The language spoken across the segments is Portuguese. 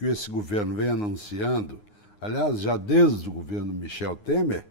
que esse governo vem anunciando, aliás, já desde o governo Michel Temer,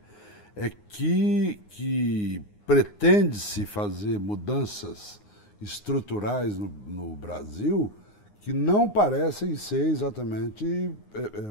é que pretende-se fazer mudanças estruturais no Brasil que não parecem ser exatamente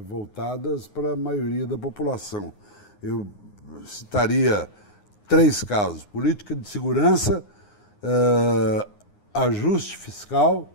voltadas para a maioria da população. Eu citaria 3 casos: política de segurança, ajuste fiscal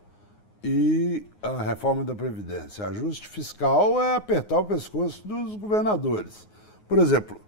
e a reforma da Previdência. Ajuste fiscal é apertar o pescoço dos governadores. Por exemplo,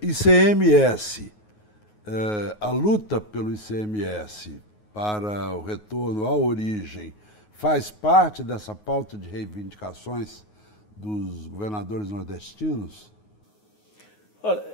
ICMS, a luta pelo ICMS para o retorno à origem faz parte dessa pauta de reivindicações dos governadores nordestinos? Olha,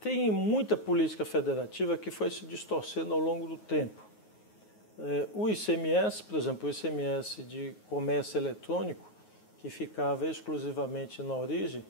tem muita política federativa que foi se distorcendo ao longo do tempo. O ICMS, por exemplo, o ICMS de comércio eletrônico, que ficava exclusivamente na origem,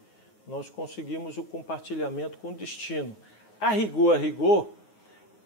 nós conseguimos o compartilhamento com o destino. A rigor,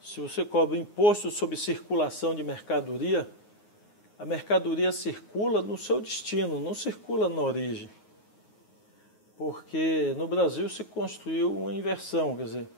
se você cobra imposto sobre circulação de mercadoria, a mercadoria circula no seu destino, não circula na origem. Porque no Brasil se construiu uma inversão, quer dizer,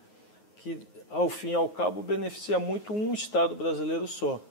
que ao fim e ao cabo beneficia muito um Estado brasileiro só.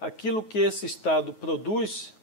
Aquilo que esse Estado produz,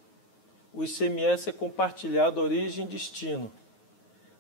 o ICMS é compartilhado origem e destino.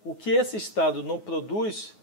O que esse Estado não produz,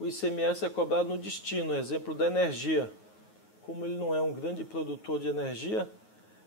o ICMS é cobrado no destino, exemplo da energia. Como ele não é um grande produtor de energia,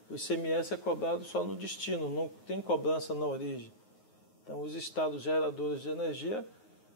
o ICMS é cobrado só no destino, não tem cobrança na origem. Então, os estados geradores de energia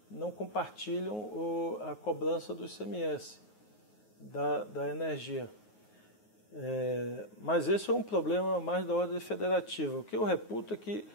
não compartilham a cobrança do ICMS, da energia. Mas esse é um problema mais da ordem federativa. O que eu reputo é que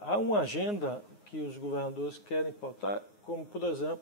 há uma agenda que os governadores querem pautar, como, por exemplo,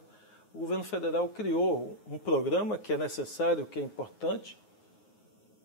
o governo federal criou um programa que é necessário, que é importante,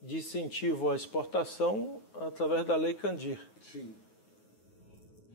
de incentivo à exportação através da Lei Candir. Sim.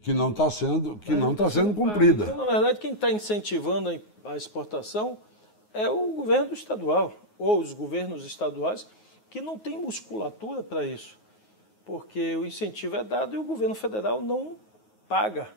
Que não está sendo cumprida. Então, na verdade, quem está incentivando a exportação é o governo estadual, ou os governos estaduais, que não têm musculatura para isso. Porque o incentivo é dado e o governo federal não paga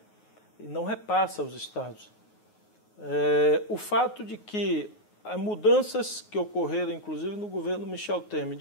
e não repassa aos estados. O fato de que as mudanças que ocorreram, inclusive no governo Michel Temer,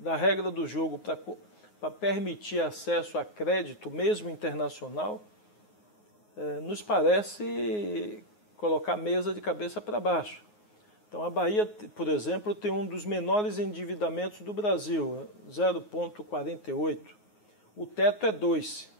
da regra do jogo para permitir acesso a crédito, mesmo internacional, nos parece colocar a mesa de cabeça para baixo. Então, a Bahia, por exemplo, tem um dos menores endividamentos do Brasil, 0,48. O teto é 2.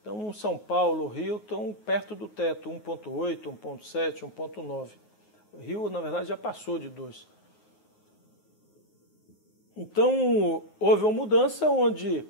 Então, São Paulo, Rio estão perto do teto, 1,8, 1,7, 1,9. O Rio, na verdade, já passou de 2. Então, houve uma mudança onde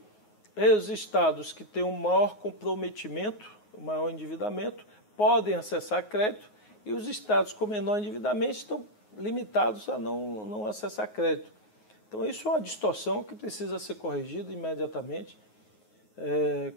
os estados que têm um maior comprometimento, um maior endividamento, podem acessar crédito, e os estados com menor endividamento estão limitados a não acessar crédito. Então, isso é uma distorção que precisa ser corrigida imediatamente.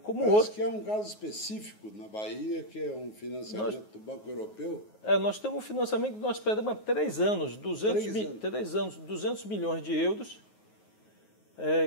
Parece que é um caso específico na Bahia, que é um financiamento do Banco Europeu. Nós temos um financiamento que nós perdemos há 3 anos, 200 milhões de euros,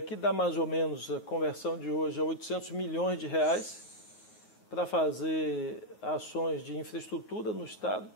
que dá mais ou menos, a conversão de hoje, a 800 milhões de reais, para fazer ações de infraestrutura no Estado.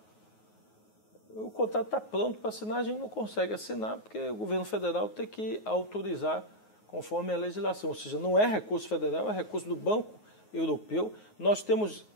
O contrato está pronto para assinar, a gente não consegue assinar, porque o governo federal tem que autorizar conforme a legislação. Ou seja, não é recurso federal, é recurso do Banco Europeu. Nós temos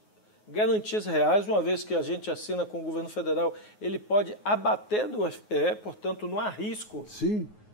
garantias reais, uma vez que a gente assina com o governo federal, ele pode abater do FPE, portanto não há risco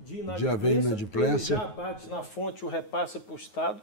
de haver inadimplência. Ele já abate na fonte o repasse para o Estado.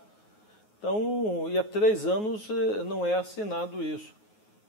Então, e há 3 anos não é assinado isso.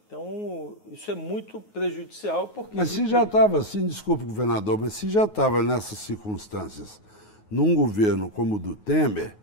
Então, isso é muito prejudicial. Mas se já estava assim, desculpe, governador, mas se já estava nessas circunstâncias, num governo como o do Temer,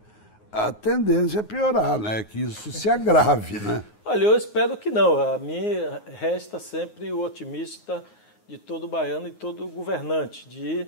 a tendência é piorar, né? Que isso se agrave, né? Olha, eu espero que não. A mim resta sempre o otimista de todo baiano e todo governante, de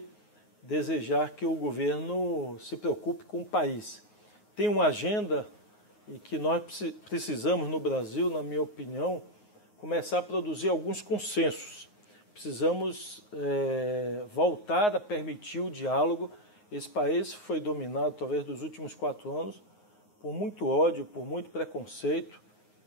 desejar que o governo se preocupe com o país. Tem uma agenda e que nós precisamos no Brasil, na minha opinião, começar a produzir alguns consensos. Precisamos voltar a permitir o diálogo. Esse país foi dominado, talvez, nos últimos 4 anos, por muito ódio, por muito preconceito,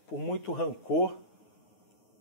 por muito rancor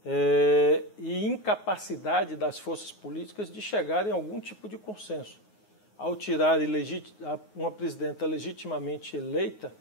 e incapacidade das forças políticas de chegarem a algum tipo de consenso. Ao tirar uma presidenta legitimamente eleita,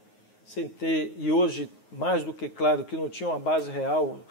sem ter, e hoje mais do que claro que não tinha uma base real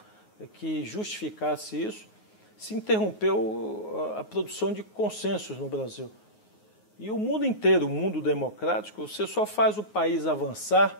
que justificasse isso, se interrompeu a produção de consensos no Brasil. E o mundo inteiro, o mundo democrático, você só faz o país avançar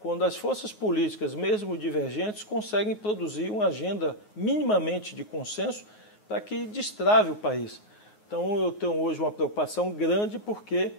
quando as forças políticas, mesmo divergentes, conseguem produzir uma agenda minimamente de consenso para que destrave o país. Então eu tenho hoje uma preocupação grande porque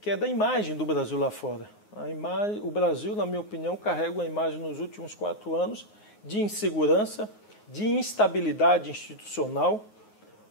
que é da imagem do Brasil lá fora. O Brasil, na minha opinião, carrega uma imagem nos últimos 4 anos de insegurança, de instabilidade institucional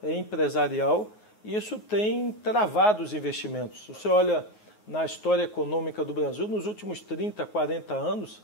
e empresarial, e isso tem travado os investimentos. Você olha na história econômica do Brasil, nos últimos 30, 40 anos,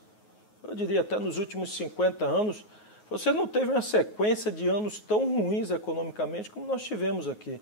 eu diria até nos últimos 50 anos, você não teve uma sequência de anos tão ruins economicamente como nós tivemos aqui.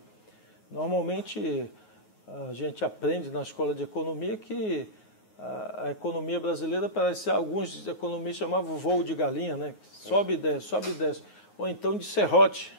Normalmente, a gente aprende na escola de economia que a economia brasileira parece, alguns economistas chamavam voo de galinha, né? Sobe e desce, ou então de serrote,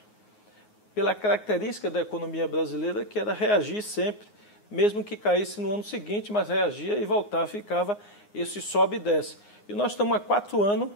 pela característica da economia brasileira, que era reagir sempre, mesmo que caísse no ano seguinte, mas reagia e voltava, ficava esse sobe e desce. E nós estamos há 4 anos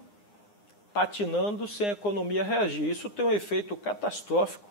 patinando sem a economia reagir. Isso tem um efeito catastrófico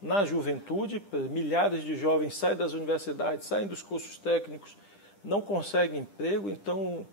na juventude, milhares de jovens saem das universidades, saem dos cursos técnicos, não conseguem emprego, então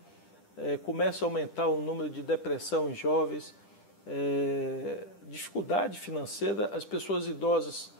começa a aumentar o número de depressão em jovens, dificuldade financeira, as pessoas idosas,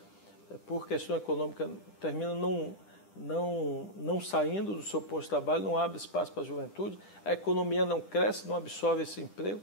por questão econômica, terminam não saindo do seu posto de trabalho, não abre espaço para a juventude, a economia não cresce, não absorve esse emprego.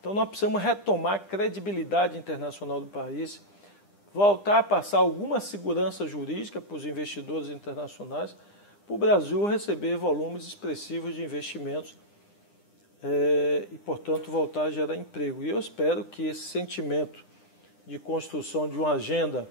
Então nós precisamos retomar a credibilidade internacional do país, voltar a passar alguma segurança jurídica para os investidores internacionais, para o Brasil receber volumes expressivos de investimentos e, portanto, voltar a gerar emprego. E eu espero que esse sentimento de construção de uma agenda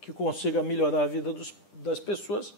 que consiga melhorar a vida das pessoas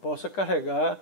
possa carregar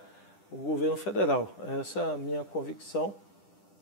o governo federal. Essa é a minha convicção.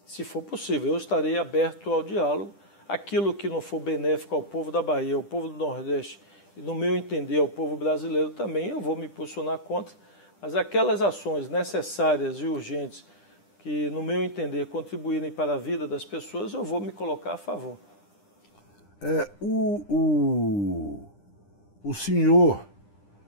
Se for possível, eu estarei aberto ao diálogo. Aquilo que não for benéfico ao povo da Bahia, ao povo do Nordeste, e no meu entender ao povo brasileiro também, eu vou me posicionar contra. Mas aquelas ações necessárias e urgentes que, no meu entender, contribuírem para a vida das pessoas, eu vou me colocar a favor. O senhor,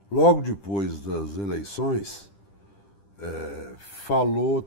logo depois das eleições,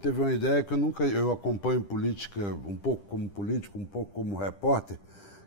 teve uma ideia que eu acompanho política um pouco como político, um pouco como repórter,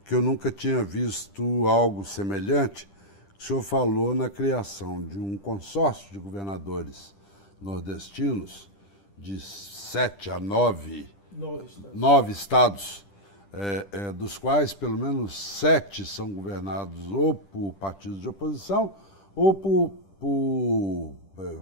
que eu nunca tinha visto algo semelhante. O senhor falou na criação de um consórcio de governadores nordestinos, de 7 a 9 estados, dos quais pelo menos 7 são governados ou por partidos de oposição ou por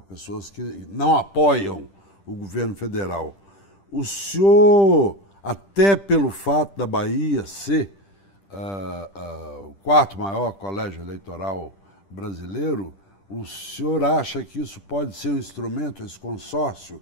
pessoas que não apoiam o governo federal. O senhor, até pelo fato da Bahia ser o 4º maior colégio eleitoral brasileiro, o senhor acha que isso pode ser um instrumento, esse consórcio,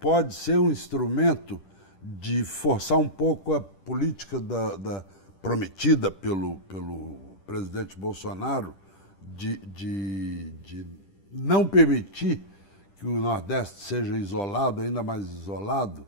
pode ser um instrumento de forçar um pouco a política prometida pelo presidente Bolsonaro de não permitir que o Nordeste seja isolado, ainda mais isolado?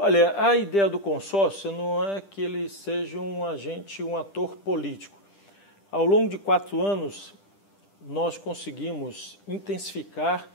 Olha, a ideia do consórcio não é que ele seja um agente, um ator político. Ao longo de 4 anos, nós conseguimos intensificar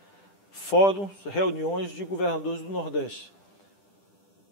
fóruns, reuniões de governadores do Nordeste.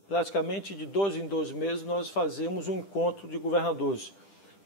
Praticamente de 2 em 2 meses nós fazemos um encontro de governadores.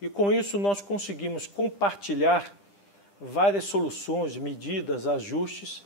E com isso nós conseguimos compartilhar várias soluções, medidas, ajustes,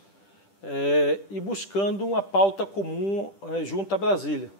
e buscando uma pauta comum junto a Brasília.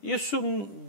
Isso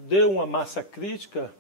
deu uma massa crítica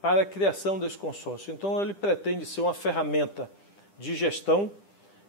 para a criação desse consórcio. Então ele pretende ser uma ferramenta de gestão,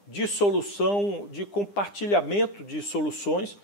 de solução, de compartilhamento de soluções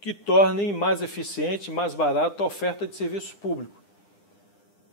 que tornem mais eficiente, mais barata a oferta de serviços públicos.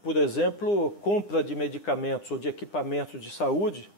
Por exemplo, compra de medicamentos ou de equipamentos de saúde,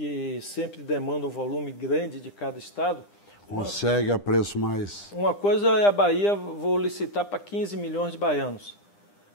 que sempre demanda um volume grande de cada estado. Consegue a preço mais... Uma coisa é a Bahia, vou licitar para 15 milhões de baianos.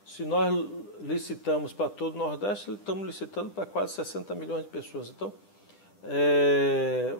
Se nós licitamos para todo o Nordeste, estamos licitando para quase 60 milhões de pessoas. Então,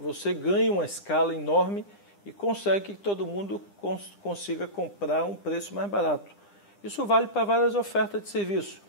você ganha uma escala enorme e consegue que todo mundo consiga comprar um preço mais barato. Isso vale para várias ofertas de serviço.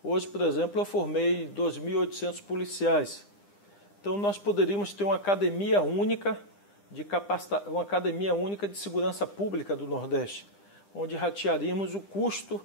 Hoje, por exemplo, eu formei 2.800 policiais. Então, nós poderíamos ter uma academia única uma academia única de segurança pública do Nordeste, onde ratearíamos o custo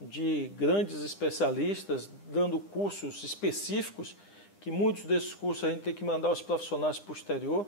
de grandes especialistas, dando cursos específicos, que muitos desses cursos a gente tem que mandar os profissionais para o exterior.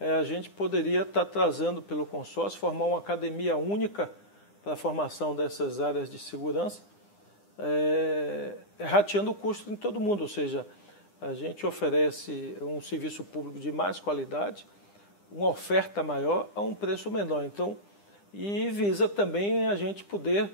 A gente poderia estar trazendo pelo consórcio, formar uma academia única para a formação dessas áreas de segurança, rateando o custo em todo mundo, ou seja, a gente oferece um serviço público de mais qualidade, uma oferta maior a um preço menor. Então, e visa também a gente poder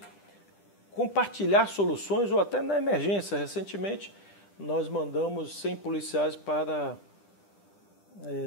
compartilhar soluções ou até na emergência. Recentemente, nós mandamos 100 policiais para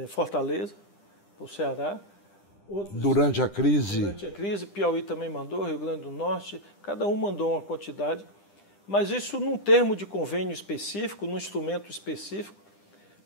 Fortaleza, o Ceará. Durante a crise? Durante a crise, Piauí também mandou, Rio Grande do Norte, cada um mandou uma quantidade. Mas isso num termo de convênio específico, num instrumento específico,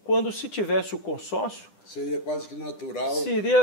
quando se tivesse o consórcio... Seria quase que natural.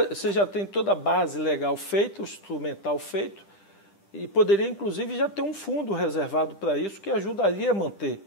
Você já tem toda a base legal feita, o instrumental feito, e poderia, inclusive, já ter um fundo reservado para isso, que ajudaria a manter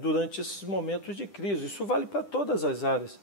durante esses momentos de crise. Isso vale para todas as áreas.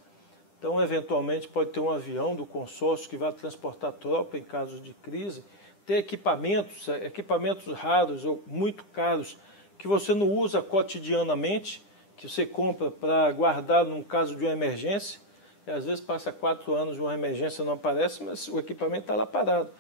Então, eventualmente, pode ter um avião do consórcio que vai transportar tropa em casos de crise, ter equipamentos raros ou muito caros, que você não usa cotidianamente, que você compra para guardar num caso de uma emergência, e às vezes passa 4 anos de uma emergência não aparece, mas o equipamento está lá parado.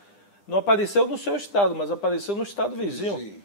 Não apareceu no seu estado, mas apareceu no estado vizinho. Sim.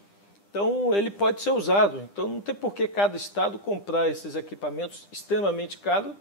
Então, ele pode ser usado. Então, não tem por que cada estado comprar esses equipamentos extremamente caros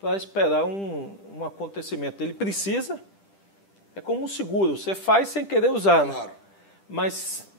para esperar um acontecimento. Ele precisa, é como um seguro. Você faz sem querer usar, claro. Né? Mas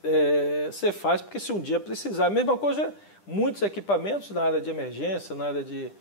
você faz porque se um dia precisar. A mesma coisa, muitos equipamentos na área de emergência, na área de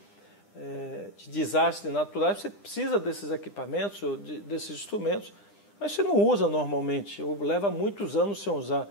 desastres naturais, você precisa desses equipamentos, desses instrumentos, mas você não usa normalmente, ou leva muitos anos sem usar.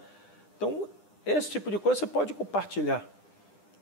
Então, esse tipo de coisa você pode compartilhar.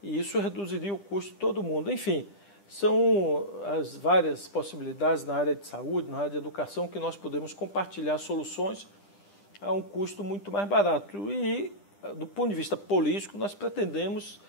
E isso reduziria o custo de todo mundo. Enfim, são as várias possibilidades na área de saúde, na área de educação, que nós podemos compartilhar soluções a um custo muito mais barato. E, do ponto de vista político, nós pretendemos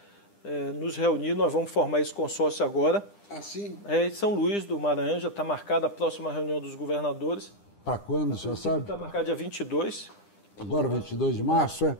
nos reunir, nós vamos formar esse consórcio agora. Assim? Em São Luís do Maranhão, já está marcada a próxima reunião dos governadores. Para quando, o senhor sabe? Está marcado dia 22. Agora, 22 de março, é?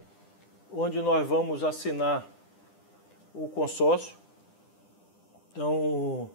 Onde nós vamos assinar o consórcio. Então,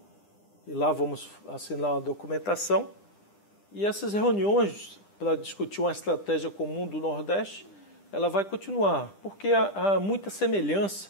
e lá vamos assinar a documentação. E essas reuniões para discutir uma estratégia comum do Nordeste, ela vai continuar, porque há muita semelhança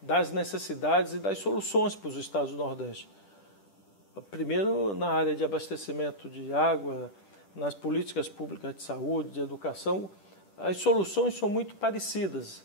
das necessidades e das soluções para os estados do Nordeste. Primeiro, na área de abastecimento de água, nas políticas públicas de saúde, de educação, as soluções são muito parecidas.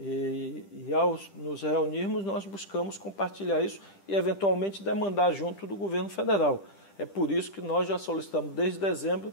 E ao nos reunirmos, nós buscamos compartilhar isso e, eventualmente, demandar junto do governo federal. É por isso que nós já solicitamos, desde dezembro,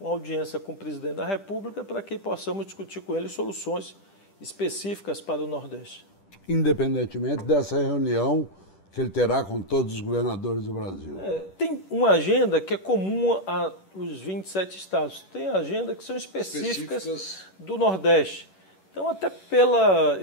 uma audiência com o presidente da República para que possamos discutir com ele soluções específicas para o Nordeste. Independentemente dessa reunião que ele terá com todos os governadores do Brasil. Tem uma agenda que é comum aos 27 estados. Tem agenda que são específicas do Nordeste. Então, até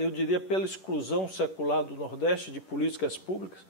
eu diria, pela exclusão secular do Nordeste de políticas públicas,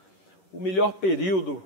o melhor período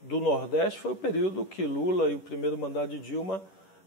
do Nordeste foi o período que Lula e o primeiro mandato de Dilma,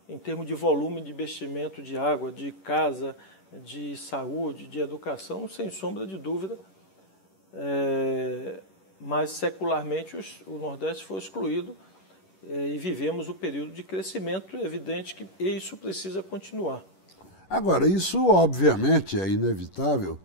em termos de volume de investimento de água, de casa, de saúde, de educação, sem sombra de dúvida. Mas secularmente o Nordeste foi excluído e vivemos o período de crescimento. É evidente que isso precisa continuar. Agora, isso obviamente é inevitável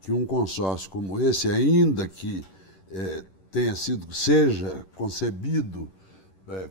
que um consórcio como esse, ainda que seja concebido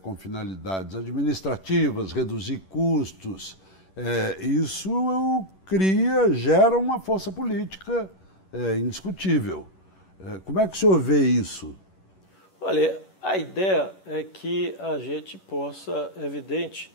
com finalidades administrativas, reduzir custos, isso gera uma força política indiscutível. Como é que o senhor vê isso? Olha, a ideia é que a gente possa, é evidente,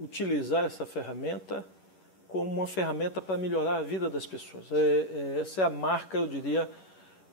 utilizar essa ferramenta como uma ferramenta para melhorar a vida das pessoas. Essa é a marca, eu diria,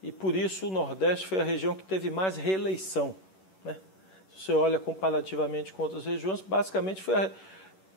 e por isso o Nordeste foi a região que teve mais reeleição, né? Se você olha comparativamente com outras regiões, basicamente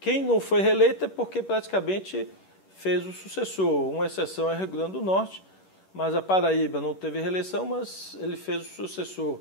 quem não foi reeleito é porque praticamente fez o sucessor. Uma exceção é Rio Grande do Norte, mas a Paraíba não teve reeleição, mas ele fez o sucessor.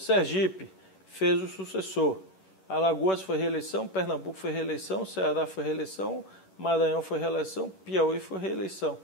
Sergipe fez o sucessor. Alagoas foi reeleição, Pernambuco foi reeleição, Ceará foi reeleição, Maranhão foi reeleição, Piauí foi reeleição.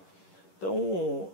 Então,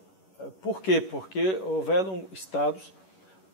por quê? Porque houveram estados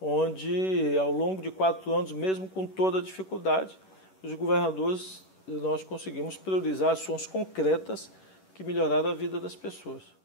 onde, ao longo de 4 anos, mesmo com toda a dificuldade, os governadores, nós conseguimos priorizar ações concretas que melhoraram a vida das pessoas.